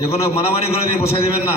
যে কোনো মারামারি করে দিয়ে বসাই দেবেন না।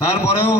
তারপরেও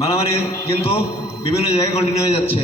মারামারি কিন্তু বিভিন্ন জায়গায় কন্টিনিউ হয়ে যাচ্ছে।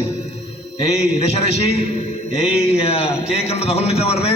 এই রেশারেশি, এই কে কেন দখল নিতে পারবে,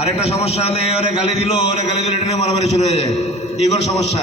আরেকটা সমস্যা হলে ওরা গালি দিল, ওরা গালি দিলে এটা নিয়ে মারামারি শুরু হয়ে যায়, এগুলোর সমস্যা।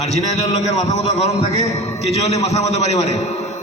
আর ঝিনাইদহের লোকের মাথা মতো গরম থাকে, কিছু হলে মাথার মধ্যে বাড়ি মারে,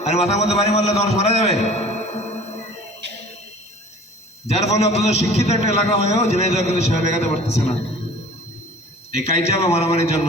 আর মাথার মধ্যে বাড়ি মারলে মানুষ মারা যাবে। যার ফলে অত্যন্ত শিক্ষিত একটা এলাকা হয়েও ঝিনাইদহ কিন্তু সেভাবে এগাতে পারতেছে না এই কাইজা বা মারামারির জন্য।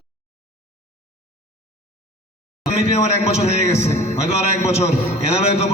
আমার 1 বছর হয়ে গেছে, হয়তো আর 1 বছর, এনার হয়তো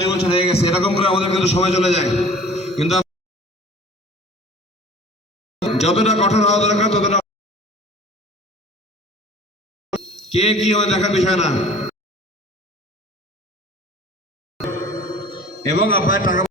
2 বছর হয়ে গেছে, এরকম করে আমাদের কিন্তু সময় চলে যায়। কিন্তু যতটা কঠোর হওয়া দরকার ততটা কে কি হয় দেখার বিষয় না। এবং আপনার টাকা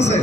আছে,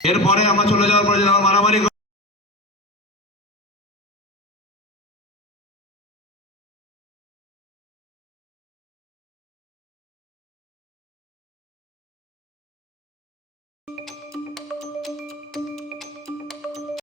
এরপরে আমরা চলে যাওয়ার পরে মারামারি